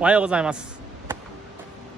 おはようございます。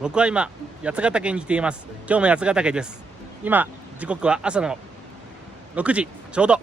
僕は今八ヶ岳に来ています。今日も八ヶ岳です。今時刻は朝の6時ちょうど。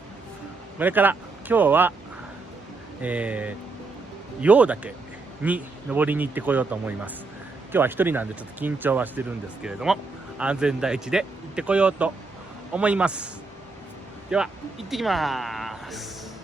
これから今日は、硫黄岳に登りに行ってこようと思います。今日は一人なんでちょっと緊張はしてるんですけれども、安全第一で行ってこようと思います。では行ってきます。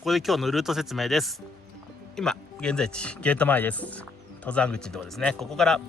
ここで今日のルート説明です。今現在地ゲート前です。登山口のとこですね。ここから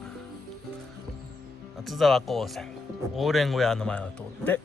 松沢高専オーレン小屋の前を通って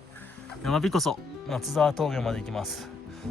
山びこそ松沢峠まで行きます。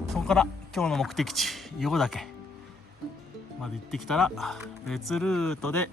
そこから今日の目的地硫黄岳まで行ってきたら別ルートで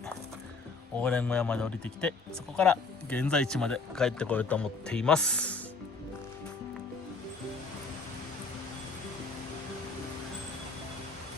オーレン小屋まで降りてきて、そこから現在地まで帰ってこようと思っています。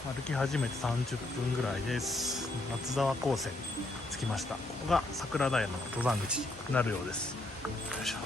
歩き始めて30分ぐらいです。松沢高専に着きました。ここが桜平の登山口になるようです。よいしょ。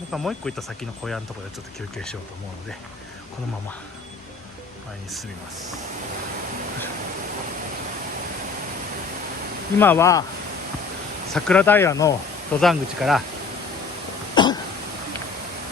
僕はもう一個行った先の小屋のところでちょっと休憩しようと思うので、このまま前に進みます。今は桜平の登山口から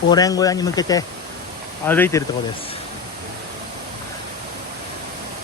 オーレン小屋に向けて歩いているところです。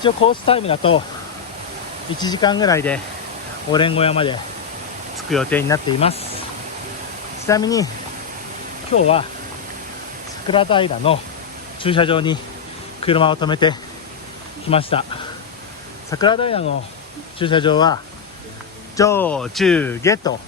一応コースタイムだと1時間ぐらいでオーレン小屋まで着く予定になっています。ちなみに今日は桜平の駐車場に車を止めてきました。桜平の駐車場は上中下と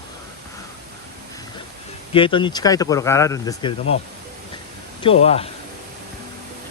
ゲートに近いところがあるんですけれども、今日は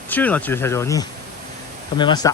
中の駐車場に止めました。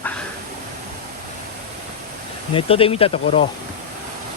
ネットで見たところ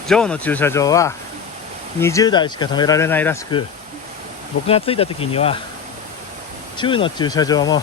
上の駐車場は20台しか止められないらしく、僕が着いた時には中の駐車場も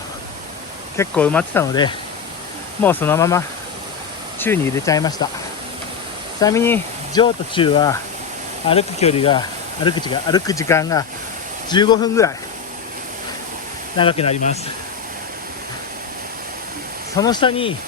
結構埋まってたので、もうそのまま中に入れちゃいました。ちなみに上と中は歩く時間が15分ぐらい長くなります。その下に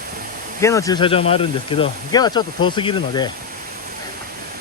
下の駐車場もあるんですけど、下はちょっと遠すぎるので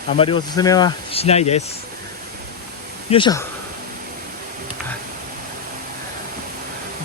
あまりおすすめはしないです。よいしょ。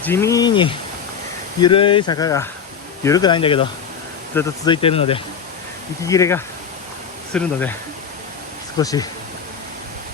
地味に緩い坂が、緩くないんだけどずっと続いているので息切れがするので、少し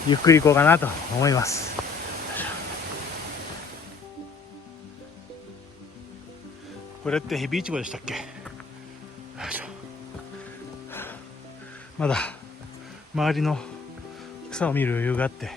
ゆっくり行こうかなと思います。これってヘビイチゴでしたっけ？まだ周りの草を見る余裕があって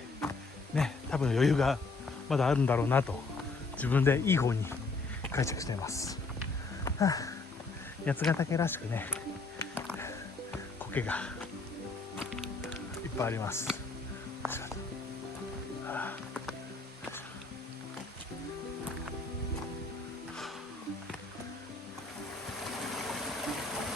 ね、多分余裕がまだあるんだろうなと自分でいい方に解釈しています。八ヶ岳らしくね、苔がいっぱいあります。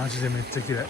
マジでめっちゃ綺麗。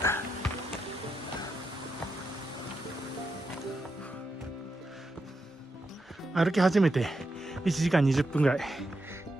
歩き始めて1時間20分ぐらい。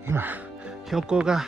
今標高が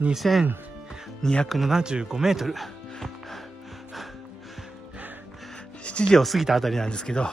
2275メートル、7時を過ぎたあたりなんですけど、よ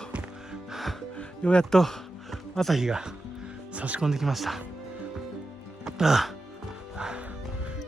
うやっと朝日が差し込んできました。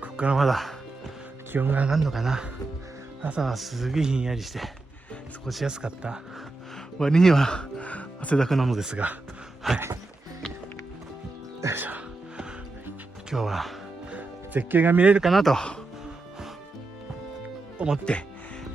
ここからまだ気温が上がるのかな。朝はすげえひんやりして過ごしやすかった割には汗だくなのですが、はい、よいしょ。今日は絶景が見れるかなと思って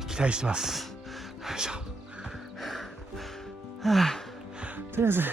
期待してます。よいしょ。とりあえずも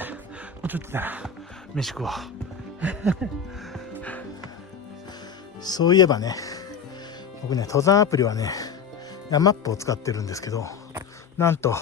うちょっとだな、飯食おう。そういえばね、僕ね、登山アプリはね、ヤマップを使ってるんですけど、なんと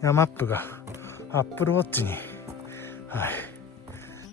ヤマップが Apple Watch に、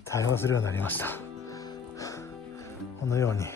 対応するようになりました。このように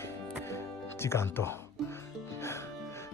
時間と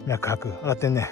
脈拍上がってんね。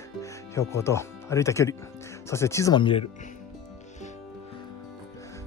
標高と歩いた距離、そして地図も見れる。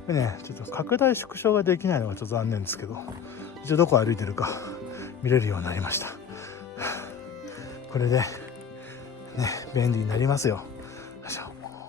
これねちょっと拡大縮小ができないのがちょっと残念ですけど、一応どこ歩いてるか見れるようになりました。これでね便利になりますよ。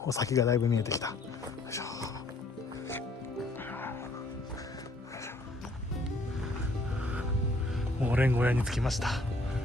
お先がだいぶ見えてきた。オーレン小屋に着きました。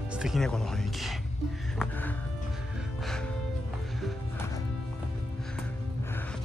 素敵ねこの雰囲気。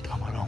たまらんわ。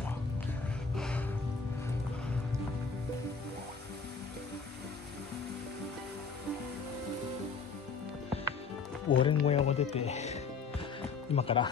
オーレン小屋を出て今から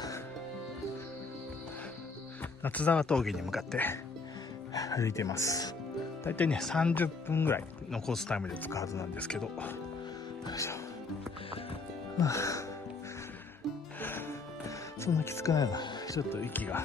夏沢峠に向かって歩いています。だいたいね30分ぐらいのコースタイムで着くはずなんですけど、そんなきつくないな。ちょっと息が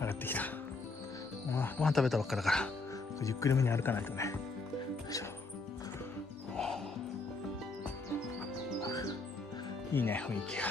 上がってきた。ご飯食べたばっかだからゆっくりめに歩かないとね。いいね雰囲気が。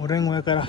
オーレン小屋から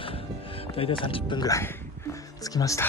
だいたい30分ぐらい着きました。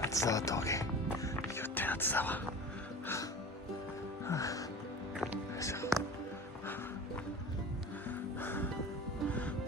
夏沢峠、よって夏沢。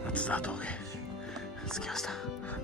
夏沢峠着きました。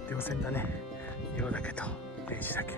稜線だね。硫黄岳と根石岳、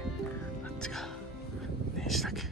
あっちが根石岳、こ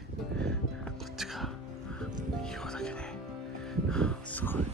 っちが硫黄岳ね。すごい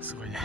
すごいね。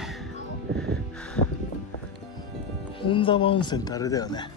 本沢温泉ってあれだよね。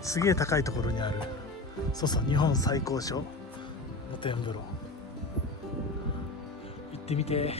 すげえ高いところにある、そうそう、日本最高所露天風呂。行ってみて。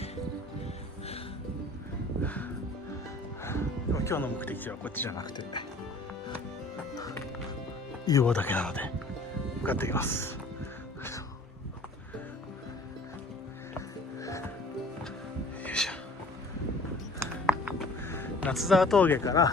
でも今日の目的地はこっちじゃなくて硫黄岳なので向かっていきます。よいしょ。夏沢峠から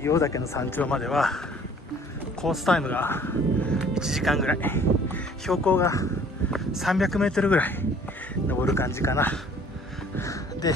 硫黄岳の山頂まではコースタイムが1時間ぐらい、標高が300メートルぐらい登る感じかな。で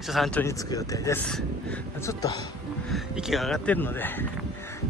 山頂に着く予定です。ちょっと息が上がってるので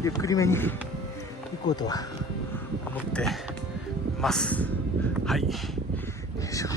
ゆっくりめに行こうとは思ってます。はい、よいしょ。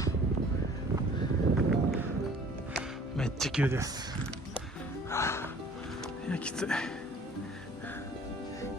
めっちゃ急です。いやきつい。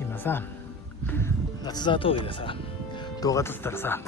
今さ夏沢峠でさ動画撮ってたらさ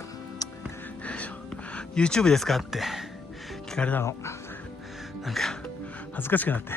YouTube ですかって聞かれたの。なんか恥ずかしくなって、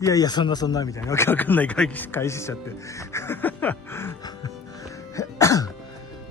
いやいやそんなみたいなわけわかんない返ししちゃって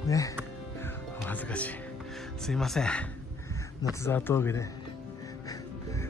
ね、恥ずかしい。すいません。夏沢峠で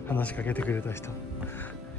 話しかけてくれた人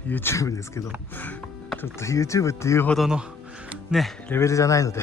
YouTube ですけど、ちょっと YouTube っていうほどのねレベルじゃないので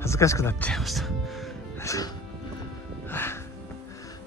恥ずかしくなっちゃいました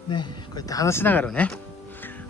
ね。こうやって話しながらね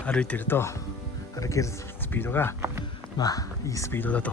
歩いてると歩けるスピードがまあいいスピードだと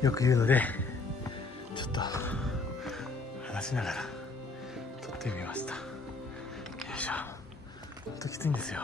よく言うので、ちょっと話しながら撮ってみました。よいしょ。ほんときついんですよ、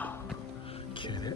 急で。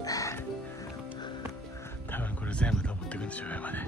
多分これ全部登っていくんでしょう、上まで。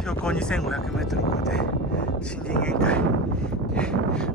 標高2500メートルを超えて森林限界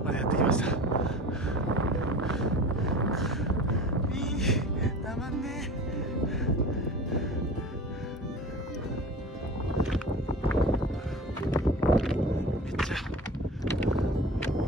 までやってきました。たまんねめっちゃ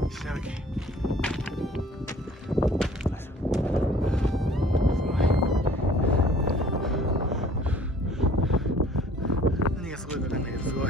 石だらけ。何がすごいか分かんないけどすごい。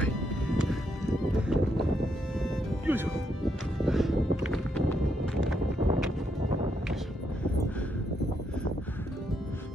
よいしょ。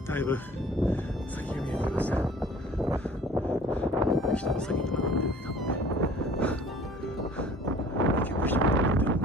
だいぶ先が見えてきました。人の先にまだ見てるね、多分ね。結構人が見てるね。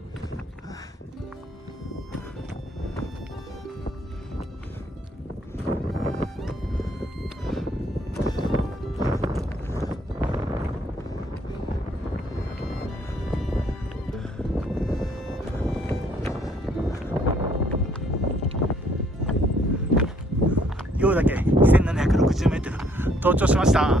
峠 2760m 登頂しました。が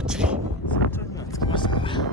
っちり山頂には着きましたので、ちょっ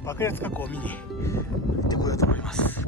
と爆裂火口を見に行ってこようと思います。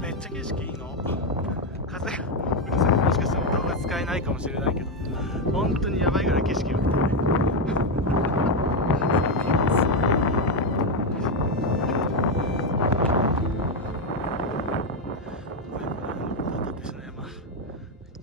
めっちゃ景色いいの。風がうるさい。もしかしたら動画使えないかもしれないけど、本当にやばいぐらい景色良くて、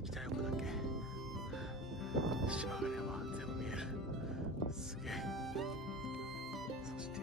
北横だけ島ヶ山全部見える。すげえ。そして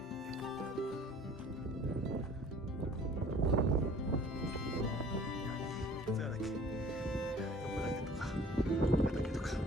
津ヶ岳、横岳とか赤岳とか見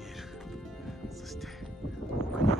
える。そして奥には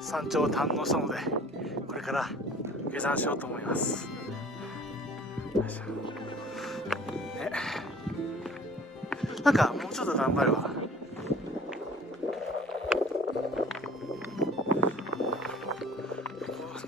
山頂を堪能したので、これから下山しようと思います。なんかもうちょっと頑張るわ。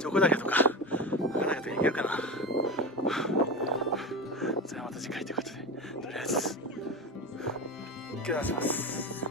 横岳とか赤岳とか行けるかな。それはまた次回ということで、とりあえず下山します。こ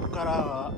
こからは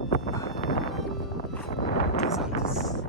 下山です。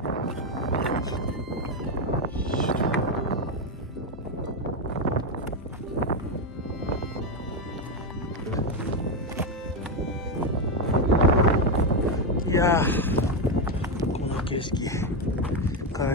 いやー、この景色帰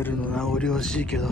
るの名残惜しいけど、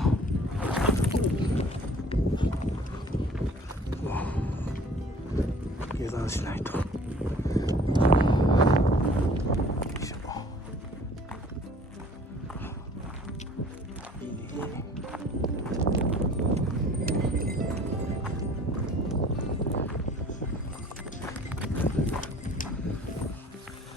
下山しないと。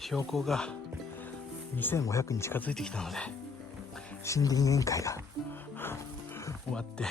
標高が2500に近づいてきたので、森林宴会が終わって、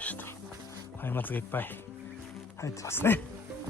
ちょっと松明がいっぱい入ってますね。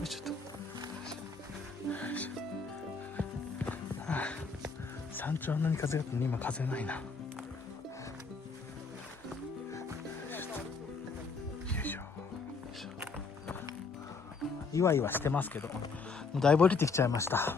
ちょっと山頂あんなに風があっても今風ないな。よいしょ。いわいわしてますけど、もうだいぶ降りてきちゃいました。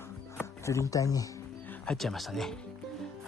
樹林帯に入っちゃいましたね。よ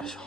いしょ。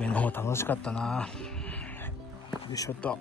上の方楽しかったな。よいしょっと。よ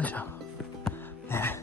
いしょ。ね、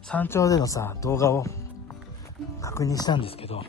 山頂でのさ動画を確認したんですけど、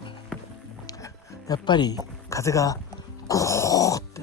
やっぱり風がゴーって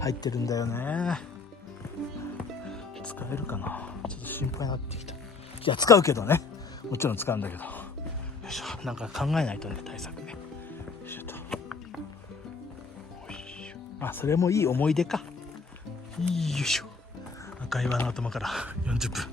入ってるんだよね。使えるかな。ちょっと心配になってきた。いや、使うけどね。もちろん使うんだけど。よいしょ。なんか考えないとね、対策ね。よいしょと。よいしょ。あ、それもいい思い出か。よいしょ。赤岩の頭から40分。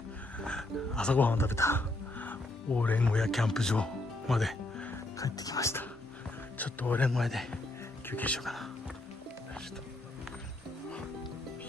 朝ごはんを食べたオーレン小屋キャンプ場まで帰ってきました。ちょっとオーレン小屋で休憩しようかな。よいしょと。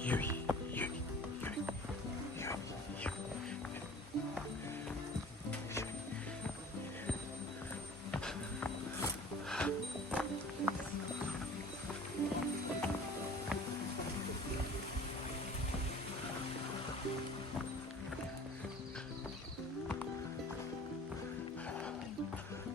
ゆい。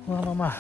このまま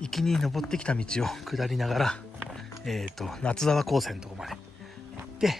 行きに登ってきた道を下りながら、夏沢高専のとこまで行って、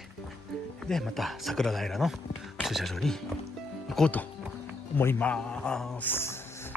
でまた桜平の駐車場に行こうと思います。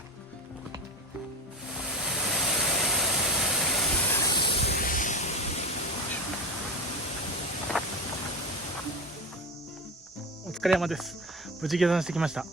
お疲れ様です。無事下山してきました。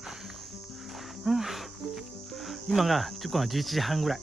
今が時刻は11時半ぐらい、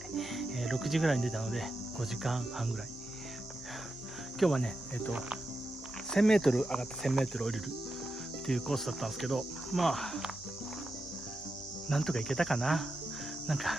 6時ぐらいに出たので5時間半ぐらい。今日はね、1000m 上がって 1000m 降りるっていうコースだったんですけど、まあなんとか行けたかな。なんか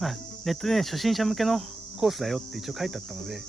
まあネットでね、初心者向けのコースだよって一応書いてあったので行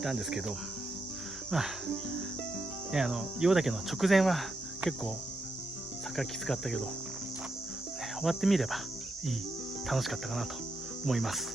ったんですけど、まあね、硫黄岳の直前は結構坂きつかったけど、ね、終わってみれば楽しかったかなと思います。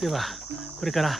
ではこれから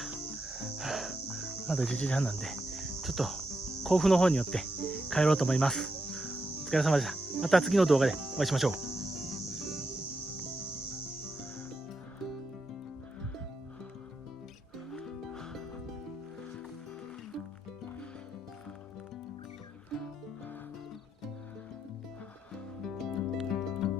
まだ11時半なんで、ちょっと甲府の方に寄って帰ろうと思います。お疲れ様でした。また次の動画でお会いしましょう。